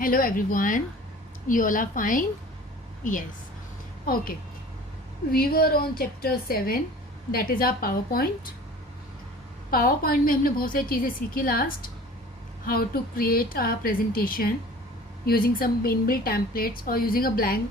Hello everyone, you all are fine? Yes. Okay. We were on chapter 7, that is our PowerPoint. PowerPoint में हमने बहुत सारी चीज़ें सीखी last. How to create a presentation using some inbuilt templates or using a blank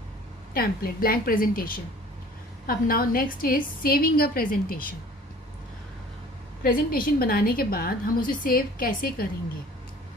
template, blank presentation. अब now next is saving a presentation. Presentation बनाने के बाद हम उसे सेव कैसे करेंगे?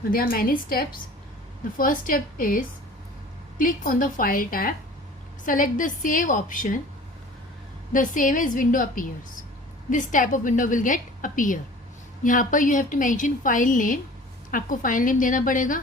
There are many steps. The first step is click on the file tab, select the save option. The save as window appears. This type of window will get appear. यहाँ पर you have to mention file name. आपको file name देना पड़ेगा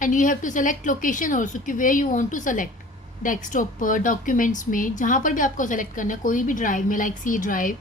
and you have to select location also कि where you want to select. Desktop पर, documents में, जहाँ पर भी आपको select करना है, कोई भी drive में like C drive,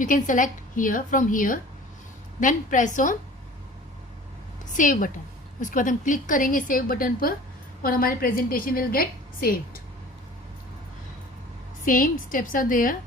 you can select here from here. Then press on save button. उसके बाद हम क्लिक करेंगे सेव बटन पर और हमारे presentation will get saved. Same steps are there.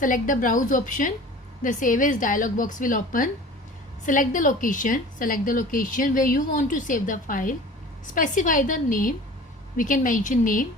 Select the browse option. The save as dialog box will open. Select the location where you want to save the file. Specify the name. We can mention name.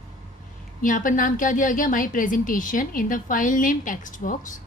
यहाँ पर नाम क्या दिया गया? My presentation. In the file name text box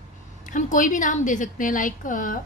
हम कोई भी नाम दे सकते हैं like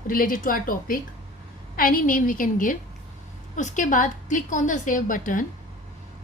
related to our topic. Any name we can give. उसके बाद click on the save button.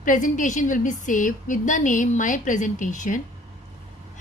Presentation will be save with the name my presentation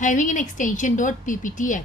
having an extension .pptx.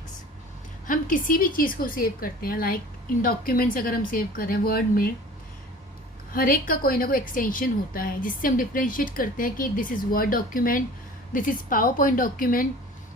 हम किसी भी चीज़ को सेव करते हैं लाइक इन डॉक्यूमेंट्स अगर हम सेव कर रहे हैं वर्ड में, हर एक का कोई ना कोई एक्सटेंशन होता है जिससे हम डिफ्रेंशिएट करते हैं कि this is Word document, this is PowerPoint document.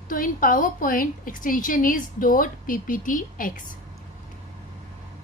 तो in PowerPoint extension is .pptx.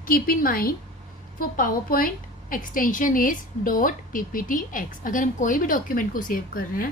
Keep in mind for PowerPoint extension is .pptx. अगर हम कोई भी डॉक्यूमेंट को सेव कर रहे हैं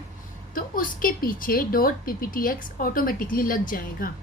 तो उसके पीछे .pptx ऑटोमेटिकली लग जाएगा.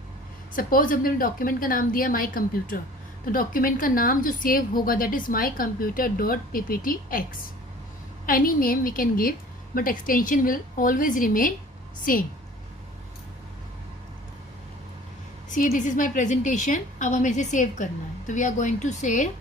सपोज हमने डॉक्यूमेंट का नाम दिया माई कंप्यूटर, तो डॉक्यूमेंट का नाम जो सेव होगा that is my computer .pptx. Any name we can give but extension will always remain same. See this is my presentation. अब हमें इसे सेव करना है तो we are going to save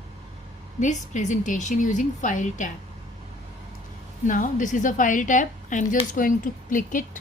this presentation using file tab. Now this is a file tab. I am just going to click it.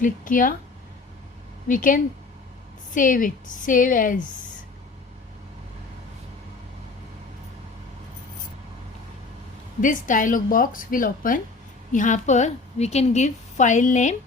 Click किया. We can save it. Save as. This dialog box will open. यहाँ पर we can give file name.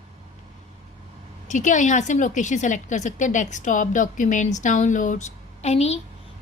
ठीक है, यहाँ से हम location select कर सकते हैं. Desktop, documents, downloads, any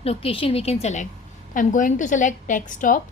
location we can select. I'm going to select desktop.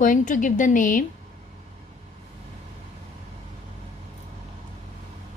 Going to give the name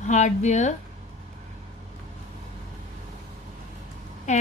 hardware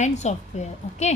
and software. Okay.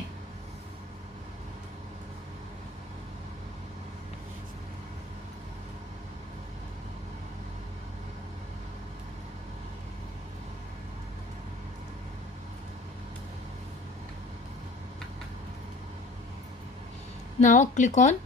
Now click on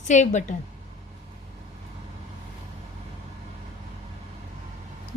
save button.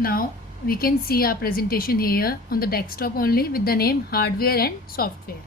Now we can see our presentation here on the desktop only with the name hardware and software.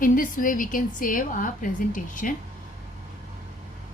In this way we can save our presentation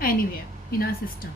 anywhere in our system.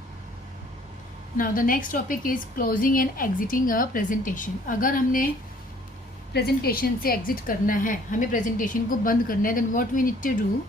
Now the next topic is closing and exiting a presentation. अगर हमने presentation से exit करना है, हमें presentation को बंद करना है, then what we need to do?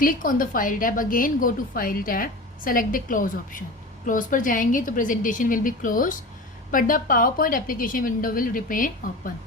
Click on the file tab. Again go to file tab. Select the close option. Close पर जाएंगे तो presentation will be closed, but the PowerPoint application window will remain open.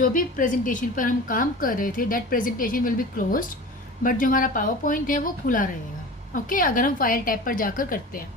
जो भी presentation पर हम काम कर रहे थे that presentation will be closed, but जो हमारा PowerPoint है वो खुला रहेगा. Okay, अगर हम file tab पर जाकर करते हैं.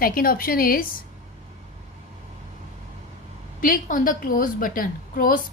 Second option is click on the close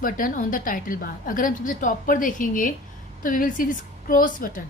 button on the title bar. अगर हम सबसे top पर देखेंगे तो we will see this cross button.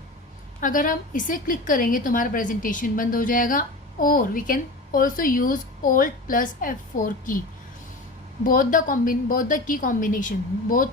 अगर हम इसे क्लिक करेंगे तो हमारा प्रेजेंटेशन बंद हो जाएगा. और we can also use Alt plus F4 की. both the key combination, both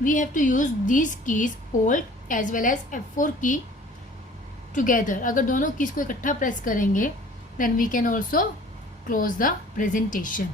we have to use these keys Alt as well as F4 key together. अगर दोनों कीज को इकट्ठा प्रेस करेंगे then we can also close the presentation.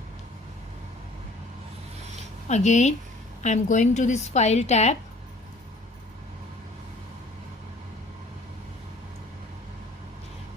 Again I am going to this file tab.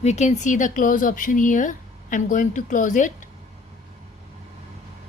We can see the close option here. I'm going to close it.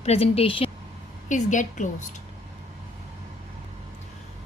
Presentation is get closed.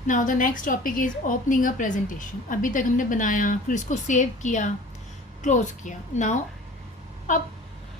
Now the next topic is opening a presentation. अभी तक हमने बनाया, फिर इसको सेव किया, क्लोज किया. Now अब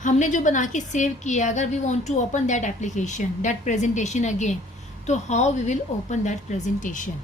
हमने जो बना के सेव किया, अगर we want to open that application, that presentation again, तो how we will open that presentation.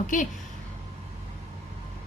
Okay,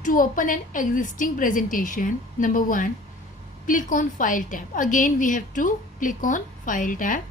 to open an existing presentation, number 1, click on file tab. Again we have to click on file tab.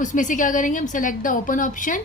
उसमें से क्या करेंगे हम, select the open option.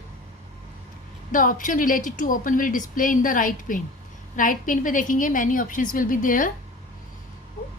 The option related to open will display in the right pane. Right pane पे देखेंगे many options will be there.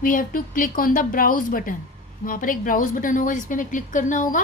We have to click on the browse button. वहाँ पर एक ब्राउज बटन होगा जिसपे हमें क्लिक करना होगा.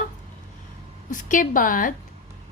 उसके बाद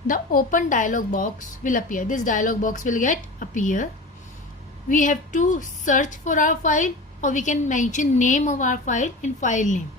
the open dialog box will appear. This dialog box will get appear. We have to search for our file और we can mention name of our file in file name.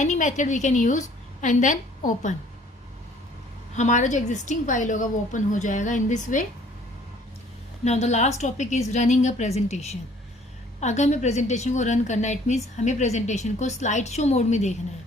Any method we can use and then open. हमारा जो existing file होगा वो open हो जाएगा in this way. Now the last topic is running a presentation. अगर हमें presentation को run करना है, इट मीन्स हमें प्रेजेंटेशन को स्लाइड शो मोड में देखना है,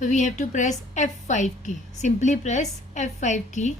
तो we have to press F5 की. सिंपली प्रेस F5 की.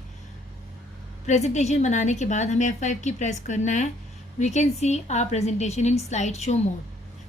प्रेजेंटेशन बनाने के बाद हमें F5 की प्रेस करना है. We can see our presentation in slide show mode.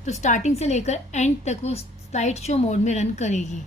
तो स्टार्टिंग से लेकर एंड तक वो स्लाइड शो मोड में रन करेगी.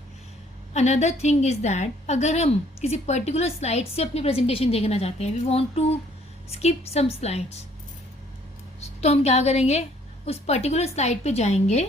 अनदर थिंग इज दैट अगर हम किसी पर्टिकुलर स्लाइड से अपनी प्रेजेंटेशन देखना चाहते हैं, we want to skip some slides, तो हम क्या करेंगे, उस पर्टिकुलर स्लाइड पे जाएंगे.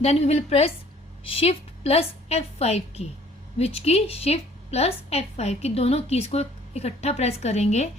Then we will press shift plus F5 key. विच की, शिफ्ट प्लस F5 की. दोनों कीज को इकट्ठा प्रेस करेंगे.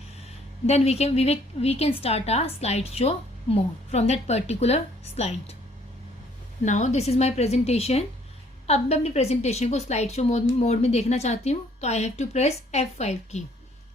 Then we can start our slide show mode from that particular slide. Now this is my presentation. अब मैं अपनी प्रेजेंटेशन को स्लाइड शो मोड में देखना चाहती हूँ, तो I have to press F5 की.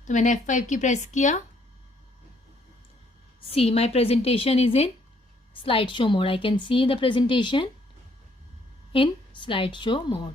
तो मैंने F5 की प्रेस किया. See my presentation is in slideshow mode. I can see the presentation in slideshow mode.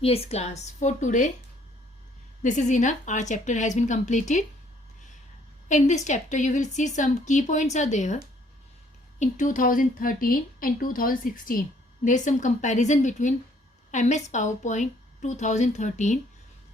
Yes class, for today this is enough. Our chapter has been completed. In this chapter you will see some key points are there. In 2013 and 2016 there is some comparison between MS PowerPoint 2013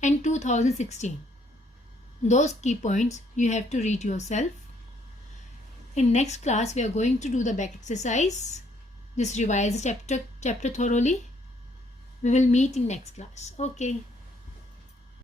and 2016. Those key points you have to read yourself. In next class we are going to do the back exercise. Just revise the chapter thoroughly. We will meet in next class. Okay.